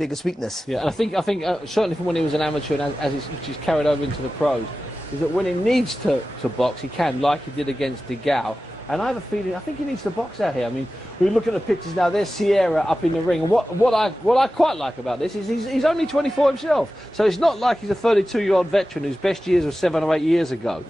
biggest weakness. Yeah, and I think certainly from when he was an amateur and as he's carried over into the pros, is that when he needs to box, he can, like he did against DeGao. And I have a feeling, I think he needs to box out here. I mean, we look at the pictures now, there's Sierra up in the ring. And what I quite like about this is he's only 24 himself. So it's not like he's a 32-year-old veteran whose best years were 7 or 8 years ago.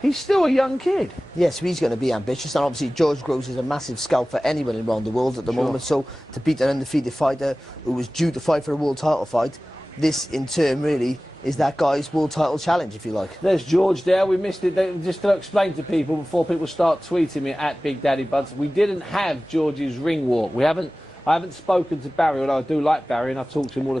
He's still a young kid. Yes, he's going to be ambitious, and obviously George Groves is a massive scout for anyone around the world at the moment, so to beat an undefeated fighter who was due to fight for a world title fight, this in turn really is that guy's world title challenge, if you like. There's George there, we missed it. Just to explain to people before people start tweeting me at Big Daddy Buds, we didn't have George's ring walk. I haven't spoken to Barry, although I do like Barry and I talk to him all the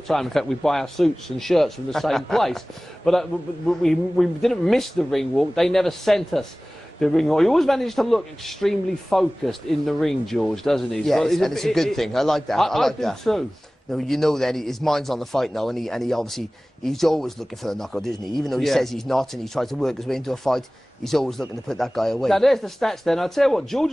time. In fact, we buy our suits and shirts from the same place. But we didn't miss the ring walk. They never sent us the ring walk. He always managed to look extremely focused in the ring, George, doesn't he? Yeah, and it's a good thing. I like that. I like that. Too. You know that his mind's on the fight now, and he obviously, he's always looking for a knockout, isn't he? Even though he says he's not, and he tries to work his way into a fight, he's always looking to put that guy away. Now there's the stats there, and I'll tell you what, George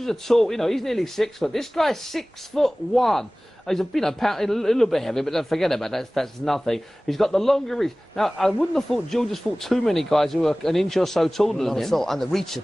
is a tall, he's nearly 6 foot. This guy's 6'1". He's a little bit heavy, but don't forget about that. That's nothing. He's got the longer reach. Now, I wouldn't have thought George has fought too many guys who are an inch or so taller than him. So, and the reach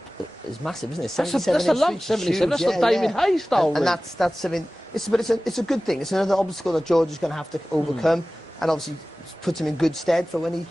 is massive, isn't it? That's a lump, 77. That's not David Hayes style. And that's I mean, it's a good thing. It's another obstacle that George is going to have to overcome, and obviously puts him in good stead for when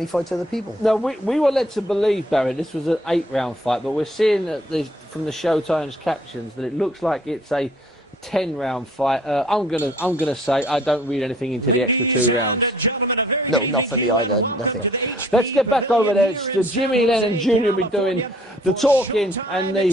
he fights other people. Now, we were led to believe, Barry, this was an 8-round fight, but we're seeing from the Showtime's captions that it looks like it's a 10-round fight. I'm gonna say I don't read anything into Ladies the extra 2 rounds. and gentlemen, a very good evening to you and welcome to the HP. Let's get back over there. Pavilion Jimmy Lennon Jr. will be doing the talking, and then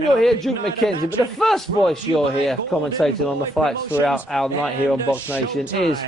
you'll hear Duke McKenzie. But the first voice you'll hear commentating on the fights throughout our night here on Box Nation is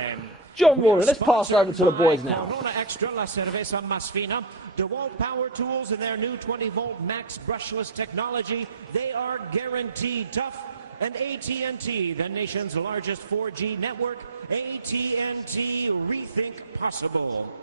John Warren. Let's pass over to the boys now. Corona Extra, La Cerveza Más Fina, DeWalt Power Tools and their new 20-volt Max brushless technology. They are guaranteed tough. And AT&T, the nation's largest 4G network, AT&T Rethink Possible.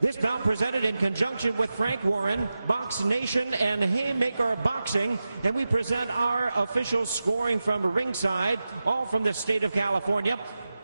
This bout presented in conjunction with Frank Warren, Box Nation, and Haymaker Boxing. And we present our official scoring from ringside, all from the state of California.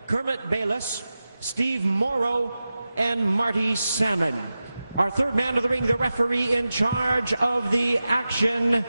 Kermit Bayless, Steve Morrow, and Marty Salmon. Our third man of the ring, the referee in charge of the action,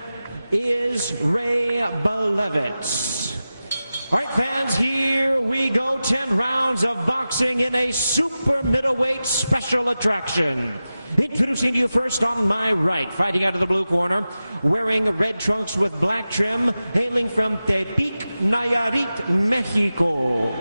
is Ray Belevitz. All right, fans, here we go. 10 rounds of boxing in a super middleweight special attraction. Introducing to you first on my right, fighting out of the blue corner, wearing red trunks with black trim, hailing from Tepic, Nayarit, Mexico.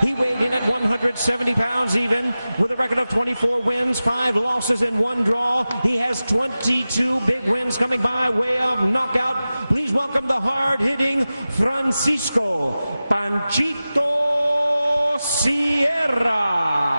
He weighed in at 170 pounds even, with a record of 24 wins, 5 losses, and 1 draw. He has 22 big wins coming by way of knockout. Please welcome the hard-hitting Francisco Panchito Sierra.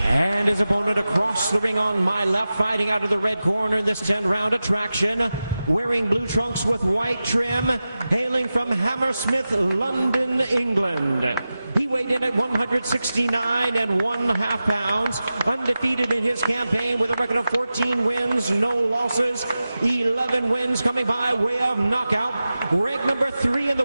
And his opponent across the ring on my left, fighting out of the red corner in this 10-round attraction, wearing blue trunks with white trim, hailing from Hammersmith, London, England. He weighed in at 169 1/2 pounds, undefeated in his campaign with a record of 14 wins, no losses, 11 wins coming by way of knockout. Ranked number 3 in the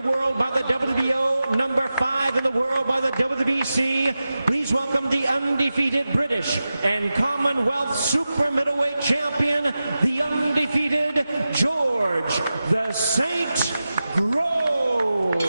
world by the WBO, number 5 in the world by the WBC. Please welcome the undefeated British and Commonwealth super middleweight champion, the undefeated George the Saint Groves.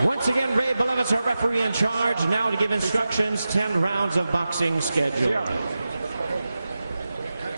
Once again, Ray Belevitz, our referee in charge, now to give instructions. 10 rounds of boxing schedule.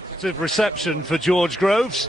Positive reception for George Groves,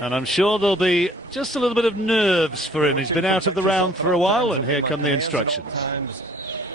and I'm sure there'll be just a little bit of nerves for him. He's been out of the round for a while, and here come the instructions.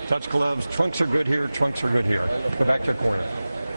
Touch gloves. Trunks are good here. Trunks are good here. Go back to your corner.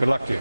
Good luck to you.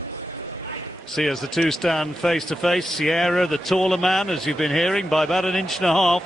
See, as the two stand face to face, Sierra, the taller man, as you've been hearing, by about 1.5 inches.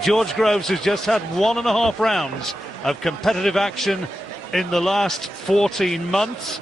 George Groves has just had 1.5 rounds of competitive action in the last 14 months.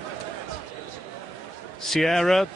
Sierra,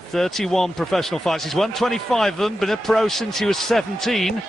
31 professional fights. He's won 25 of them, been a pro since he was 17.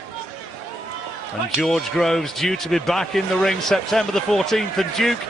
And George Groves due to be back in the ring September the 14th. And Duke,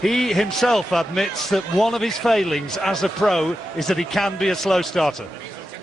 he himself admits that one of his failings as a pro is that he can be a slow starter.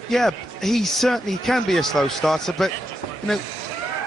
Yeah, he certainly can be a slow starter, but, you know,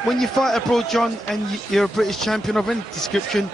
when you fight abroad, John, and you're a British champion of any description,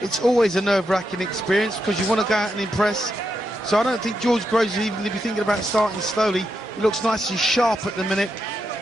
it's always a nerve-wracking experience because you want to go out and impress. So I don't think George Groves is even going to be thinking about starting slowly. He looks nice and sharp at the minute,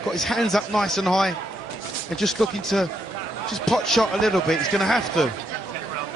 got his hands up nice and high, and just looking to just pot shot a little bit. He's going to have to.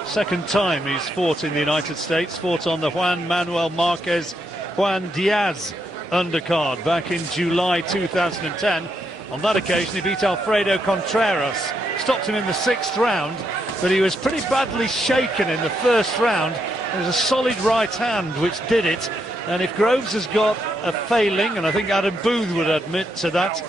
Second time he's fought in the United States, fought on the Juan Manuel Marquez Juan Diaz undercard back in July 2010. On that occasion he beat Alfredo Contreras, stopped him in the 6th round, but he was pretty badly shaken in the 1st round. It was a solid right hand which did it, and if Groves has got a failing, and I think Adam Booth would admit to that,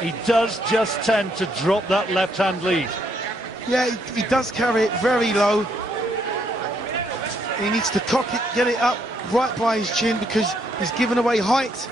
he does just tend to drop that left hand lead. Yeah, he does carry it very low. He needs to cock it, get it up right by his chin because he's given away height,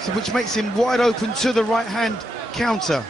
so which makes him wide open to the right hand counter.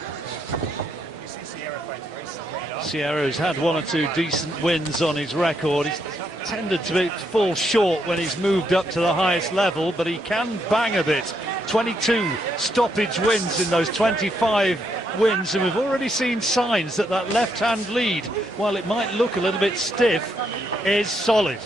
Sierra's had 1 or 2 decent wins on his record. He's tended to fall short when he's moved up to the highest level, but he can bang a bit. 22 stoppage wins in those 25 wins, and we've already seen signs that that left-hand lead, while it might look a little bit stiff, is solid.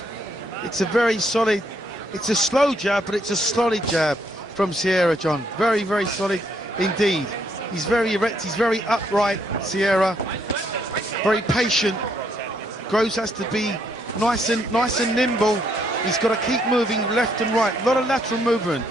It's a very solid, it's a slow jab, but it's a solid jab from Sierra, John. Very, very solid indeed. He's very erect, he's very upright, Sierra. Very patient. Groves has to be nice and nimble. He's got to keep moving left and right. A lot of lateral movement.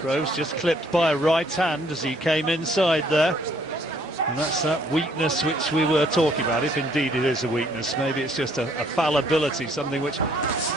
Groves just clipped by a right hand as he came inside there. And that's that weakness which we were talking about, if indeed it is a weakness. Maybe it's just a fallibility, something which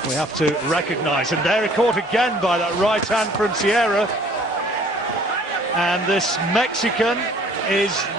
we have to recognise. And they're caught again by that right hand from Sierra. And this Mexican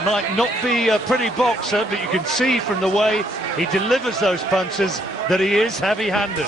might not be a pretty boxer, but you can see from the way he delivers those punches that he is heavy-handed.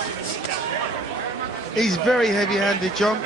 He's very heavy-handed, John.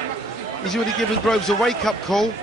He's already given Groves a wake-up call,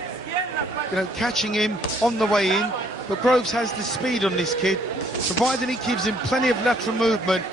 you know, catching him on the way in. But Groves has the speed on this kid. Providing he gives him plenty of lateral movement,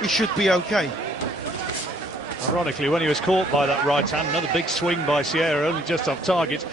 he should be okay. Ironically, when he was caught by that right hand, another big swing by Sierra, only just off target.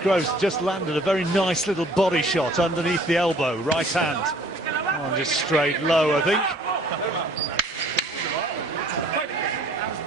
Groves just landed a very nice little body shot underneath the elbow, right hand. Oh, just straight low, I think.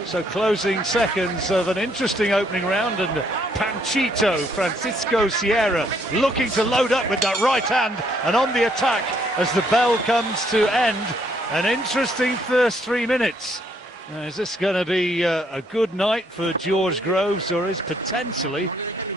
So closing seconds of an interesting opening round, and Panchito Francisco Sierra looking to load up with that right hand and on the attack as the bell comes to end. An interesting first 3 minutes. Now, is this going to be a good night for George Groves, or is potentially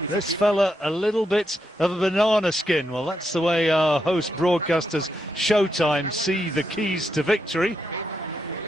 this fella a little bit of a banana skin? Well, that's the way our host broadcasters Showtime see the keys to victory.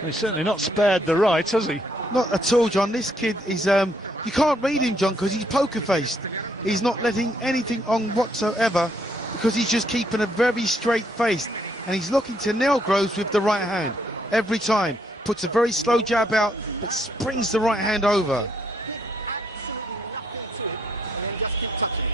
He's certainly not spared the right, has he? Not at all, John. This kid is, you can't read him, John, because he's poker-faced. He's not letting anything on whatsoever because he's just keeping a very straight face. And he's looking to nail Groves with the right hand every time. Puts a very slow jab out, but springs the right hand over. Give absolutely nothing to it, and then just keep touching it.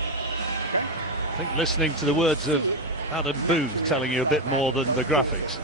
Okay? I think listening to the words of Adam Booth telling you a bit more than the graphics.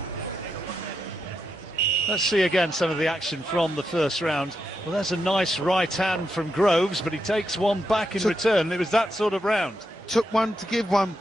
Let's see again some of the action from the first round. Well, there's a nice right hand from Groves, but he takes one back in return. It was that sort of round. Took one to give one.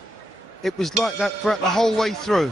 It was like that throughout the whole way through.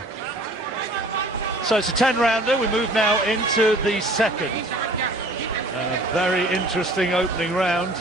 So it's a 10-rounder. We move now into the second. And a very interesting opening round.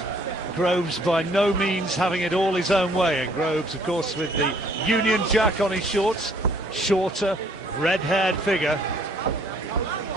Groves by no means having it all his own way. And Groves, of course, with the Union Jack on his shorts. Shorter, red-haired figure.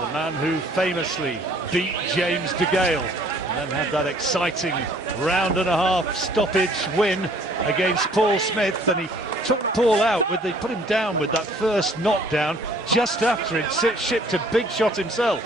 The man who famously beat James DeGale and then had that exciting round-and-a-half stoppage win against Paul Smith. And he took Paul out put him down with that first knockdown just after he'd shipped a big shot himself.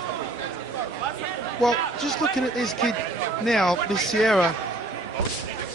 Well, just looking at this kid now, this Sierra,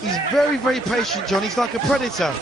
he's very, very patient, John. He's like a predator.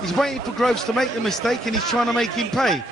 He's waiting for Groves to make the mistake and he's trying to make him pay.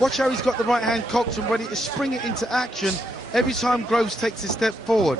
Watch how he's got the right hand cocked and ready to spring it into action every time Groves takes a step forward.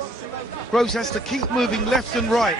Groves has to keep moving left and right.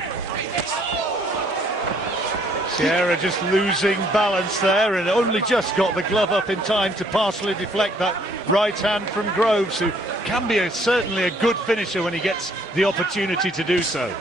Sierra just losing balance there and only just got the glove up in time to partially deflect that right hand from Groves, who can be certainly a good finisher when he gets the opportunity to do so.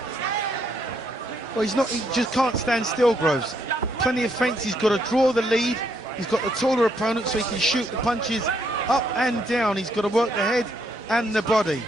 Well, he just can't stand still, Groves. Plenty of feints. He's got to draw the lead. He's got the taller opponent so he can shoot the punches up and down. He's got to work the head and the body.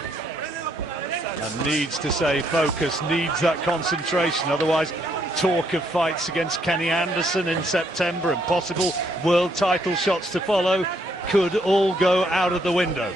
And needs to stay focused, needs that concentration. Otherwise, talk of fights against Kenny Anderson in September and possible world title shots to follow could all go out of the window.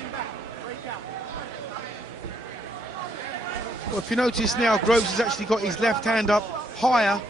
Well, if you notice now, Groves has actually got his left hand up higher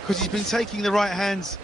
because he's been taking the right hands.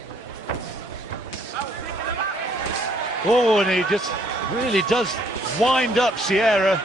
Oh, and he just really does wind up Sierra.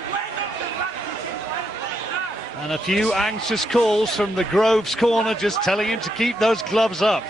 And a few anxious calls from the Groves corner just telling him to keep those gloves up.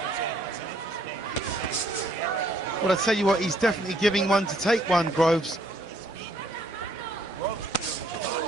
Well, I tell you what, he's definitely giving one to take one, Groves.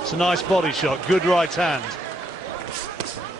It's a nice body shot, good right hand.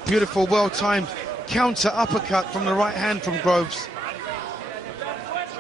Beautiful, well-timed counter uppercut from the right hand from Groves.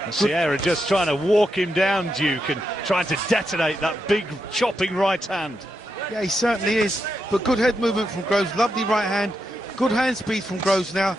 And Sierra just trying to walk him down, Duke, and trying to detonate that big chopping right hand. Yeah, he certainly is. But good head movement from Groves, lovely right hand, good hand speed from Groves now.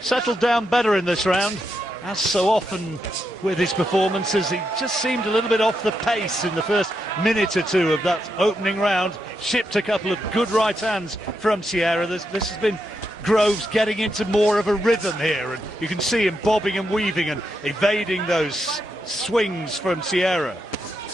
Settled down better in this round, as so often with his performances. He just seemed a little bit off the pace in the first minute or two of that opening round. Shipped a couple of good right hands from Sierra. This has been Groves getting into more of a rhythm here, and you can see him bobbing and weaving and evading those swings from Sierra.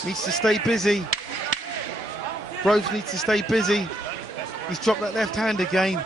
Needs to stay busy. Groves needs to stay busy. He's dropped that left hand again.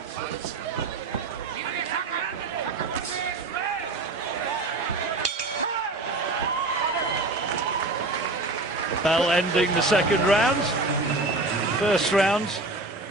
Bell ending the second round. First round,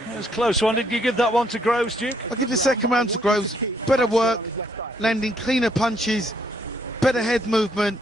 it was a close one. Did you give that one to Groves, Duke? I give the second round to Groves. Better work, landing cleaner punches, better head movement.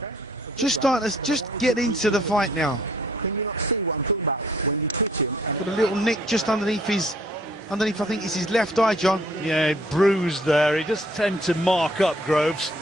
Just starting to just get into the fight now. Can you not see what I'm talking about when you twitch him? And got a little nick just underneath I think it's his left eye, John. Yeah, bruised there. He does tend to mark up Groves.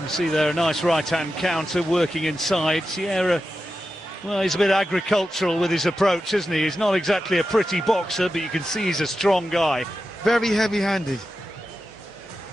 You see there a nice right-hand counter working inside. Sierra, well, he's a bit agricultural with his approach, isn't he? He's not exactly a pretty boxer, but you can see he's a strong guy. Very heavy-handed.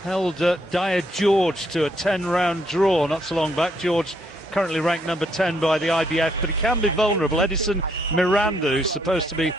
Held Dyer George to a 10-round draw not so long back. George currently ranked number 10 by the IBF, but he can be vulnerable. Edison Miranda, who's supposed to be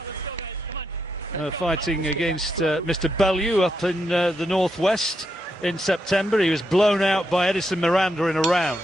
fighting against Mr. Bellew up in the northwest in September. He was blown out by Edison Miranda in a round.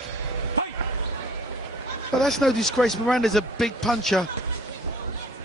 Well, that's no disgrace. Miranda's a big puncher.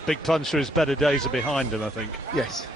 Big puncher, his better days are behind him, I think. Yes.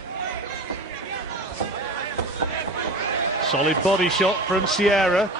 Solid body shot from Sierra.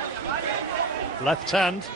Left hand.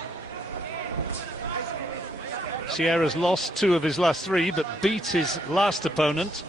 Sierra's lost 2 of his last 3, but beat his last opponent,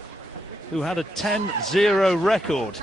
who had a 10-0 record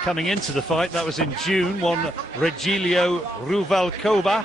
coming into the fight. That was in June, one Regilio Ruvalcaba.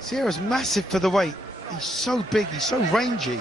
Sierra's massive for the weight. He's so big, he's so rangy.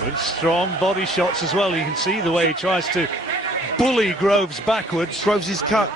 Good strong body shots as well. You can see the way he tries to bully Groves backwards. Groves is cut.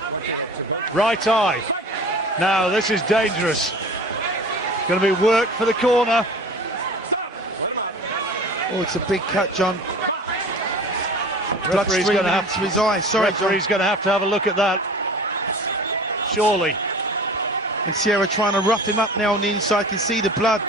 Right eye. Now this is dangerous. Going to be work for the corner. stop! Let him out. Oh, it's a big cut, John. Blood Referee's streaming going to into his eye. Sorry, referee's going to have a look at that. Surely. And Sierra trying to rough him up now on the inside. Can see the blood.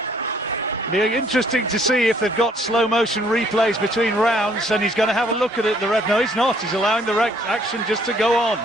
Be interesting to see if they've got slow motion replays between rounds, and he's going to have a look at it. No, he's not. He's allowing the action just to go on.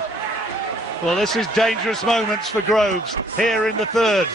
Well, this is dangerous moments for Groves here in the third.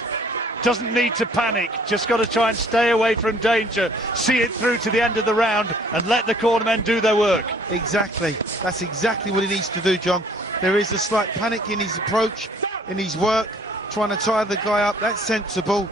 Doesn't need to panic, just got to try and stay away from danger, see it through to the end of the round and let the cornermen do their work. Exactly, that's exactly what he needs to do, John. There is a slight panic in his approach, in his work, trying to tie the guy up. That's sensible,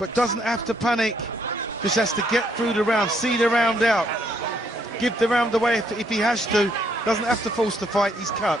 but doesn't have to panic, just has to get through the round, see the round out, give the round away if he has to, doesn't have to force the fight. He's cut.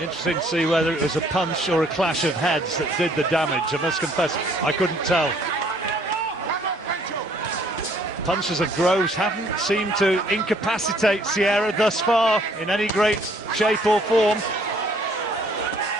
Interesting to see whether it was a punch or a clash of heads that did the damage. I must confess, I couldn't tell. Punches of Groves haven't seemed to incapacitate Sierra thus far in any great shape or form.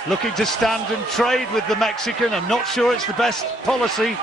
Looking to stand and trade with the Mexican. I'm not sure it's the best policy.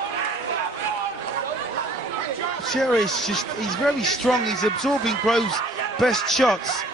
Sierra is he's very strong. He's absorbing Groves' best shots.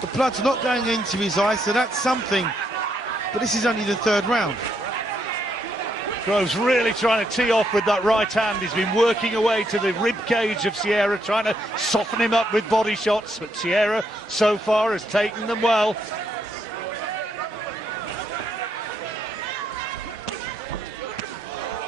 The blood's not going into his eye, so that's something. But this is only the third round. Groves really trying to tee off with that right hand. He's been working away to the rib cage of Sierra, trying to soften him up with body shots, but Sierra so far has taken them well.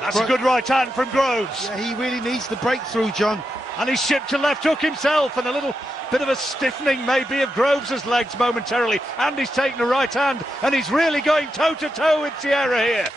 That's a good right hand from Groves. Yeah, he really needs the breakthrough, John. And he's shipped a left hook himself, and a little bit of a stiffening maybe of Groves' legs momentarily. And he's taken a right hand, and he's really going toe-to-toe with Sierra here.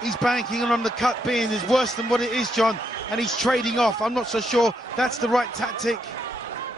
He's banking on the cut being is worse than what it is, John, and he's trading off. I'm not so sure that's the right tactic.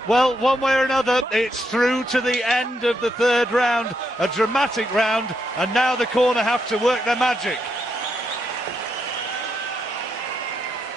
Well, one way or another, it's through to the end of the third round, a dramatic round, and now the corner have to work their magic.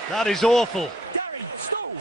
That is awful. Gary, stove.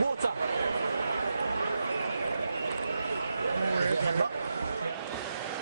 Water.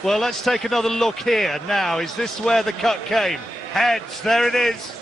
Well, let's take another look here now. Is this where the cut came? Heads, there it is.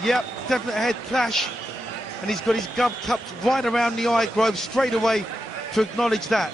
Yep, definite head clash. And he's got his glove cupped right around the eye, Grove, straight away to acknowledge that.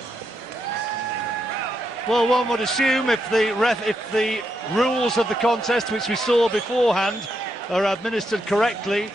Well, one would assume if the rules of the contest, which we saw beforehand, are administered correctly,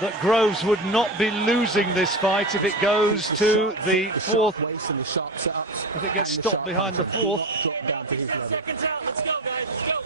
that Groves would not be losing this fight if it goes to the fourth. Waist and the sharp setups. If it gets stopped behind the fourth. Drop down to his level. 10 seconds out. Let's go, guys. Let's go.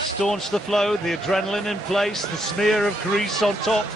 Staunch the flow, the adrenaline in place, the smear of grease on top.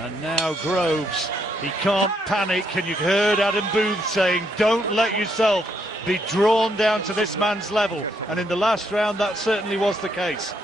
And now Groves, he can't panic, and you heard Adam Booth saying, don't let yourself be drawn down to this man's level. And in the last round, that certainly was the case.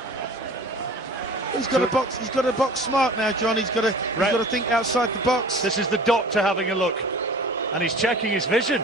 He's got to box smart now, John. He's got to think outside the box. This is the doctor having a look, and he's checking his vision.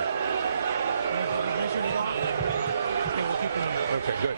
Okay, good.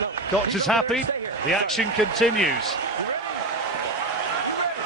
No. Doctor's happy. The action continues. You ready? You ready?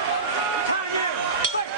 Time in. Fight.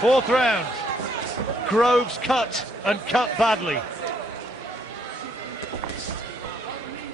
Fourth round. Groves cut, and cut badly.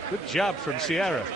Good jab from Sierra.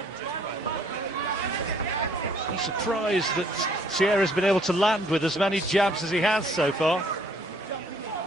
I'm surprised that Sierra's been able to land with as many jabs as he has so far.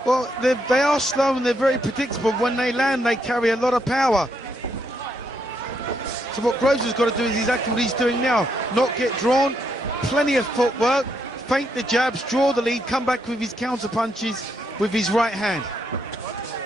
Well, they are slow and they're very predictable. When they land, they carry a lot of power. So what Groves has got to do is exactly what he's doing now. Not get drawn, plenty of footwork, feint the jabs, draw the lead, come back with his counter punches with his right hand.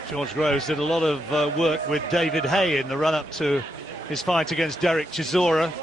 George Groves did a lot of work with David Hay in the run-up to his fight against Derek Chisora.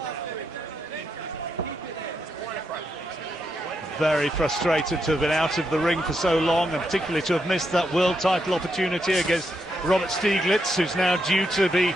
Very frustrated to have been out of the ring for so long, and particularly to have missed that world title opportunity against Robert Stieglitz, who's now due to be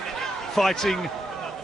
fighting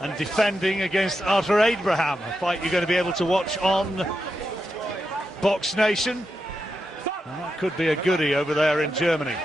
and defending against Arthur Abraham, a fight you're going to be able to watch on Box Nation. And that could be a goodie over there in Germany.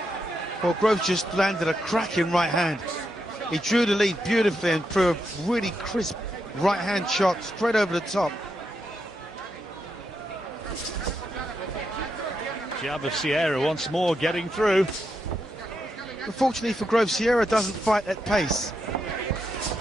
Well, Groves just landed a cracking right hand. He drew the lead beautifully and threw a really crisp right hand shot straight over the top. Jab of Sierra once more getting through. Unfortunately for Groves, Sierra doesn't fight at pace.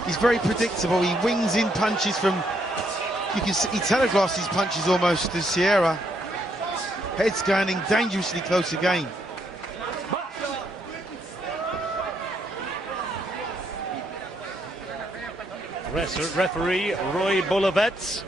He's very predictable. He wings in punches from, you can see, he telegraphs his punches almost to Sierra. Head's going dangerously close again. Referee Roy Bolovets,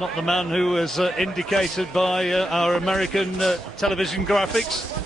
not the man who was indicated by our American television graphics.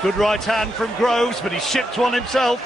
Good right hand from Groves, but he shipped one himself.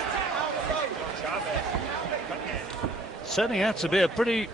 Turning out to be a pretty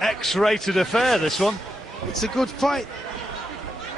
X-rated affair, this one. It's a good fight.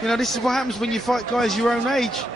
You know, this is what happens when you fight guys your own age.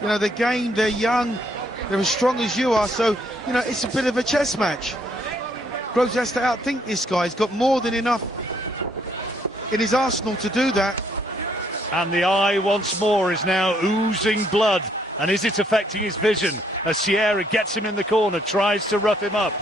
You know, they're game, they're young, they're as strong as you are, so, you know, it's a bit of a chess match. Groves has to outthink this guy. He's got more than enough in his arsenal to do that. And the eye once more is now oozing blood. And is it affecting his vision as Sierra gets him in the corner, tries to rough him up?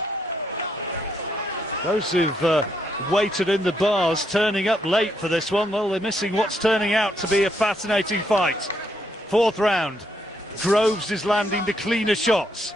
Those who've waited in the bars, turning up late for this one, well, they're missing what's turning out to be a fascinating fight. Fourth round. Groves is landing the cleaner shots.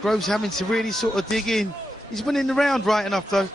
Groves having to really sort of dig in. He's winning the round right enough though.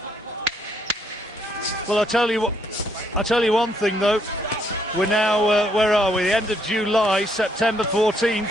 Well, I'll tell you one thing though. We're now, where are we? The end of July, September 14th.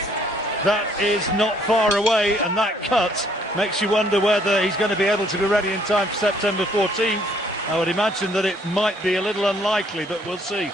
That is not far away, and that cut makes you wonder whether he's going to be able to be ready in time for September 14th. I would imagine that it might be a little unlikely, but we'll see.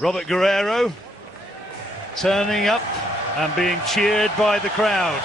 Robert Guerrero turning up and being cheered by the crowd.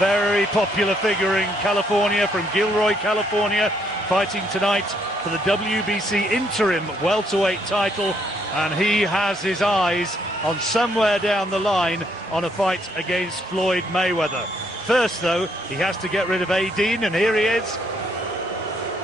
Very popular figure in California, from Gilroy, California, fighting tonight for the WBC interim welterweight title, and he has his eyes on somewhere down the line on a fight against Floyd Mayweather. First though, he has to get rid of Aydin, and here he is.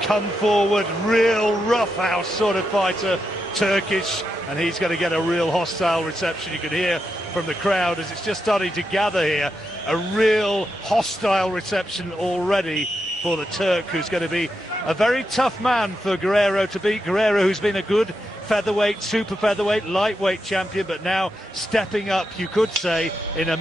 Come forward, real roughhouse sort of fighter, Turkish, and he's going to get a real hostile reception. You can hear from the crowd as it's just starting to gather here, a real hostile reception already for the Turk, who's going to be a very tough man for Guerrero to beat. Guerrero, who's been a good featherweight, super featherweight, lightweight champion, but now stepping up, you could say, in a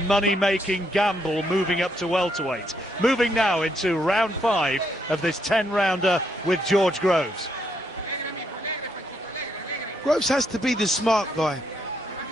money-making gamble, moving up to welterweight. Moving now into round 5 of this 10-rounder with George Groves. Groves has to be the smart guy.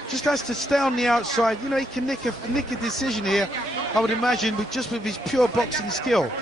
Just has to stay on the outside. You know, he can nick a decision here, I would imagine, with his pure boxing skill.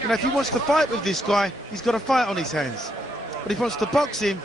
You know, if he wants to fight with this guy, he's got a fight on his hands. But if he wants to box him,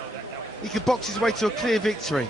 he could box his way to a clear victory.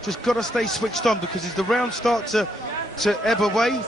Just got to stay switched on, because as the rounds start to ebb away,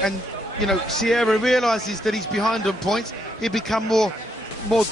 and you know, Sierra realises that he's behind on points, he'll become more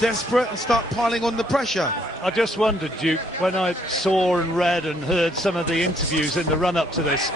desperate and start piling on the pressure. I just wondered, Duke, when I saw and read and heard some of the interviews in the run-up to this,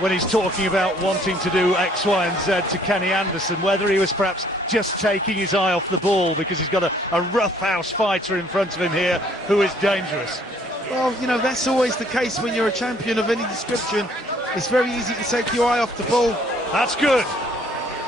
when he's talking about wanting to do X, Y and Z to Kenny Anderson, whether he was perhaps just taking his eye off the ball because he's got a roughhouse fighter in front of him here who is dangerous. Well, you know, that's always the case when you're a champion of any description. It's very easy to take your eye off the ball. That's good.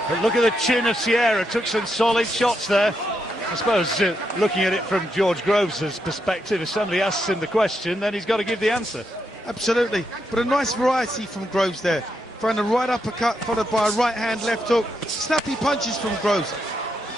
But look at the chin of Sierra, took some solid shots there. I suppose looking at it from George Groves' perspective, if somebody asks him the question, then he's got to give the answer. Absolutely, but a nice variety from Groves there. Throwing a right uppercut followed by a right hand left hook. Snappy punches from Groves.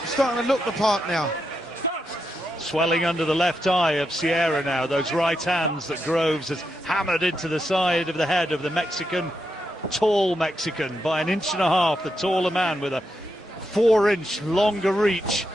Starting to look the part now. Stop! Swelling under the left eye of Sierra now, those right hands that Groves has hammered into the side of the head of the Mexican, tall Mexican, by 1.5 inches, the taller man with a 4-inch longer reach.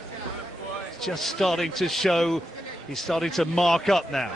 Just starting to show, he's starting to mark up now.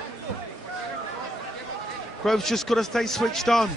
Groves just got to stay switched on.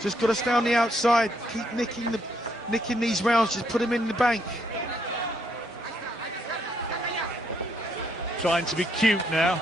Just got to stay on the outside. Keep nicking these rounds. Just put him in the bank. Trying to be cute now.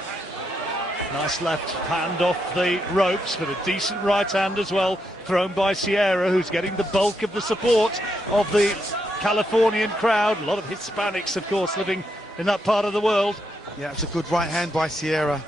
Nice left hand off the ropes, but a decent right hand as well, thrown by Sierra, who's getting the bulk of the support of the Californian crowd. A lot of Hispanics, of course, living in that part of the world. Yeah, it's a good right hand by Sierra.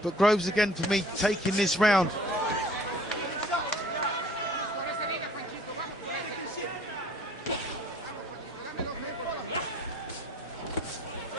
But Groves again, for me, taking this round.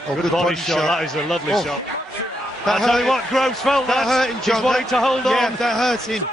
Oh, good body shot. That is a lovely shot. That I'll tell you what, Groves felt that. Hurt him, John. He's wanting to hold on. Yeah, that hurt him.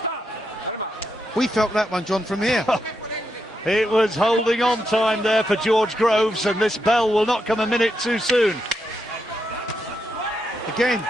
Stop! Let him out. We felt that one, John, from here. It was holding on time there for George Groves, and this bell will not come a minute too soon. Again.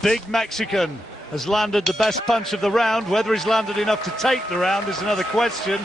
Big Mexican has landed the best punch of the round. Whether he's landed enough to take the round is another question.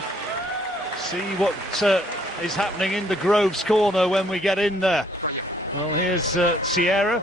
See what is happening in the Groves corner when we get in there. And here's Sierra.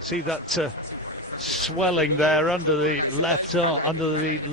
See that swelling there under the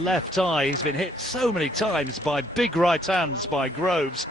left eye. He's been hit so many times by big right hands by Groves.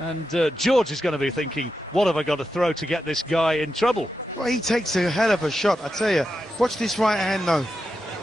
And George is going to be thinking, what have I got to throw to get this guy in trouble? Well, he takes a hell of a shot, I tell you. Watch this right hand, though.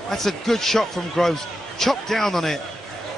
That's a good shot from Groves. Chop down on it.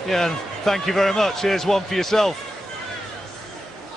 Yeah, and thank you very much. Here's one for yourself.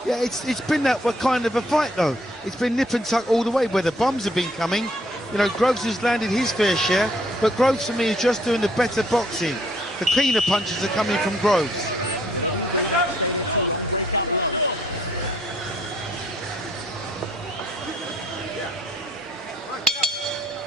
Yeah, it's been that kind of a fight, though. It's been nip and tuck all the way, where the bombs have been coming. You know, Groves has landed his fair share, but Groves, for me, is just doing the better boxing. The cleaner punches are coming from Groves. Whatever you do, don't stay there too long. Break out low.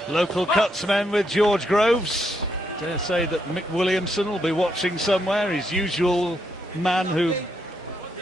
Local cutsmen with George Groves. Dare say that Mick Williamson will be watching somewhere, his usual man who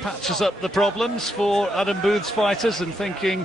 patches up the problems for Adam Booth's fighters, and thinking,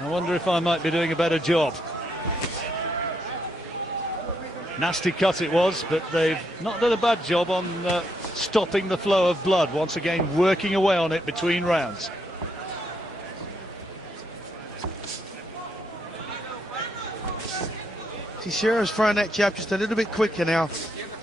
I wonder if I might be doing a better job. Nasty cut it was, but they've not done a bad job on stopping the flow of blood, once again working away on it between rounds. Sierra's throwing that jab just a little bit quicker now,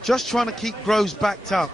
just trying to keep Groves backed up.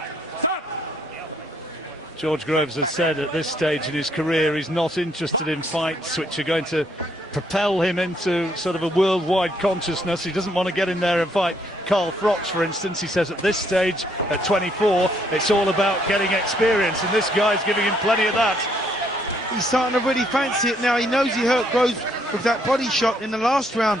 George Groves has said at this stage in his career he's not interested in fights which are going to propel him into sort of a worldwide consciousness. He doesn't want to get in there and fight Carl Froch, for instance. He says at this stage, at 24, it's all about getting experience, and this guy's giving him plenty of that. He's starting to really fancy it now. He knows he hurt Groves with that body shot in the last round.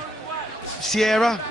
Sierra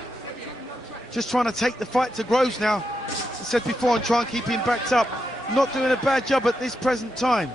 just trying to take the fight to Groves now. I said before, and try and keep him backed up. Not doing a bad job at this present time.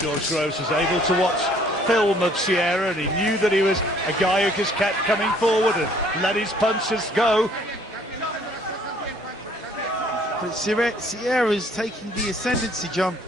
George Groves was able to watch film of Sierra, and he knew that he was a guy who just kept coming forward and let his punches go. But Sierra's taking the ascendancy, John.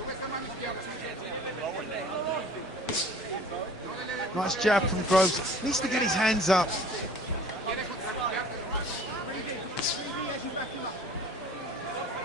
Nice jab from Groves. Needs to get his hands up.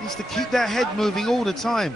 Needs to keep that head moving all the time.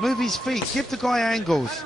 Move his feet, give the guy angles.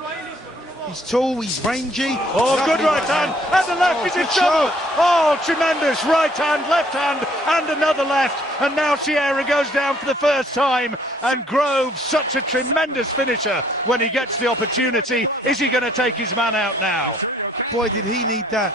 He's tall, he's rangy. Oh, good right hand, and the left is in trouble. Oh, tremendous right hand, left hand, and another left. And now Sierra goes down for the first time. And Groves, such a tremendous finisher when he gets the opportunity. Is he going to take his man out now? You sure you're okay? Boy, did he need that.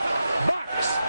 Box!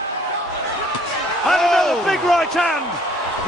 And another big right hand.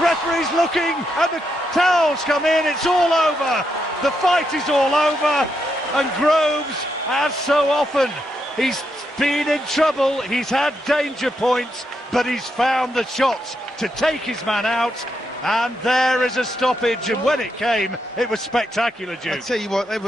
Referee's looking, and the towels come in. It's all over. The fight is all over. And Groves, as so often, he's been in trouble. He's had danger points, but he's found the shots to take his man out. And there is a stoppage. And when it came, it was spectacular, Duke. I tell you what, they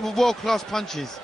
were world-class punches.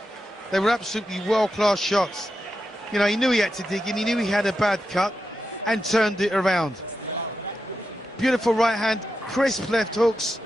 They were absolutely world-class shots. You know, he knew he had to dig in. He knew he had a bad cut and turned it around. Beautiful right hand, crisp left hooks.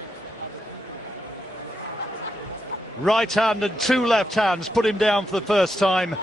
Right hand and two left hands put him down for the first time,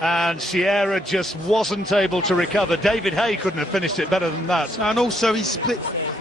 and Sierra just wasn't able to recover. David Hay couldn't have finished it better than that. And also he split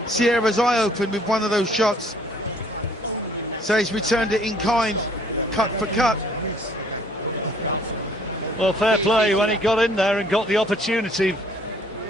Sierra's eye open with one of those shots. So he's returned it in kind, cut for cut. Well, fair play when he got in there and got the opportunity.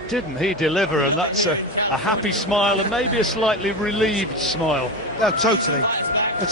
Didn't he deliver? And that's a happy smile and maybe a slightly relieved smile. Yeah,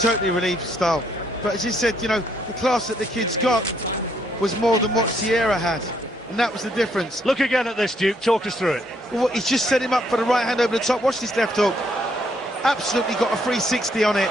totally relieved style. But as you said, you know, the class that the kids got was more than what Sierra had, and that was the difference. Look again at this, Duke. Talk us through it. Well, he's just set him up for the right hand over the top. Watch this left hook. Absolutely got a 360 on it.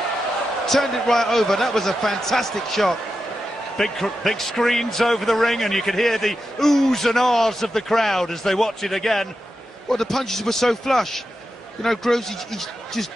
Turned it right over. That was a fantastic shot. Big screens over the ring, and you can hear the oohs and ahs of the crowd as they watch it again. Well, the punches were so flush. You know, Groves,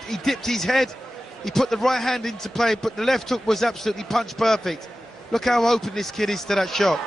he dipped his head. He put the right hand into play, but the left hook was absolutely punch perfect. Look how open this kid is to that shot.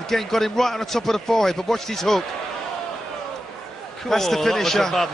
Again, got him right on the top of the forehead, but watch his hook. Cool, that's the finisher. That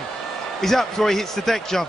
He's up before he hits the deck, John.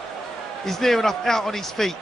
He's near enough out on his feet.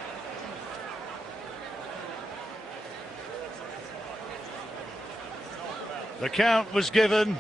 The count was given,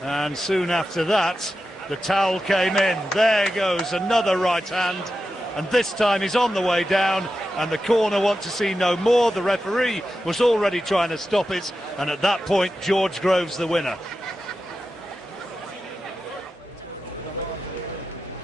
and soon after that, the towel came in. There goes another right hand, and this time he's on the way down, and the corner want to see no more. The referee was already trying to stop it, and at that point, George Groves the winner.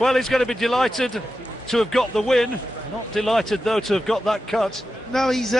Well, he's going to be delighted to have got the win. Not delighted, though, to have got that cut. No, he's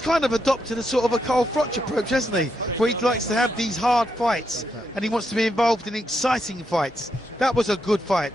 kind of adopted a sort of a Carl Froch approach, hasn't he? Where he likes to have these hard fights, and he wants to be involved in exciting fights. That was a good fight.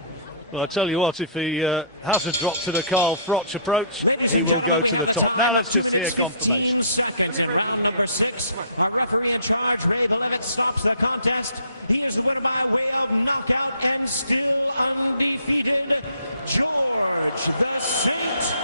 Well, I tell you what, if he hasn't dropped to the Carl Froch approach... Ladies and gentlemen, we have the top. time Now of let's 2 just see minutes a 15 seconds in round number 6. Our referee in charge, Ray Belevitz, stops the contest. He is the winner by way of knockout and still undefeated, George the Saint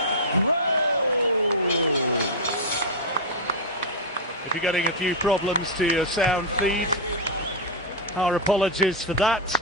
Groves. If you're getting a few problems to your sound feed, our apologies for that.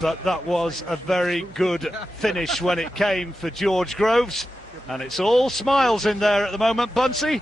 But that was a very good finish when it came for George Groves. And it's all smiles in there at the moment, Bunsey.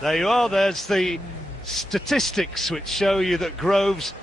There you are, there's the statistics which show you that Groves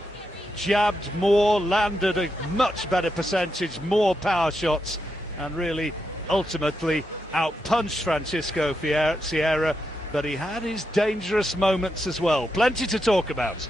jabbed more, landed a much better percentage, more power shots, and really ultimately outpunched Francisco Sierra. But he had his dangerous moments as well. Plenty to talk about.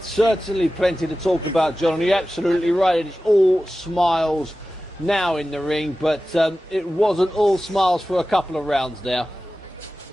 Certainly plenty to talk about, John, and you're absolutely right. It's all smiles now in the ring, but it wasn't all smiles for a couple of rounds now.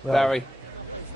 Well, Barry,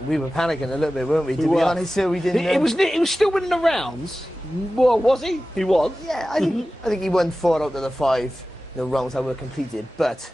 we were panicking a little bit, weren't we? To be honest, so we didn't. He was still winning the rounds. Well, was he? He was. Yeah, I think he won 4 out of the 5 rounds that were completed. But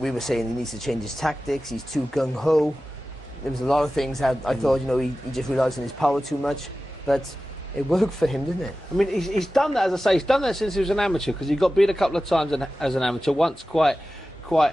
we were saying he needs to change his tactics. He's too gung ho. There was a lot of things that I thought he just relies on his power too much. But it worked for him, didn't it? I mean, he's done that, as I say, he's done that since he was an amateur, because he got beat a couple of times as an amateur, once quite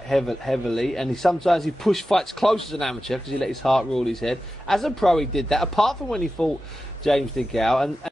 heavily, and sometimes he pushed fights close as an amateur because he let his heart rule his head. As a pro, he did that, apart from when he fought James DeGale. And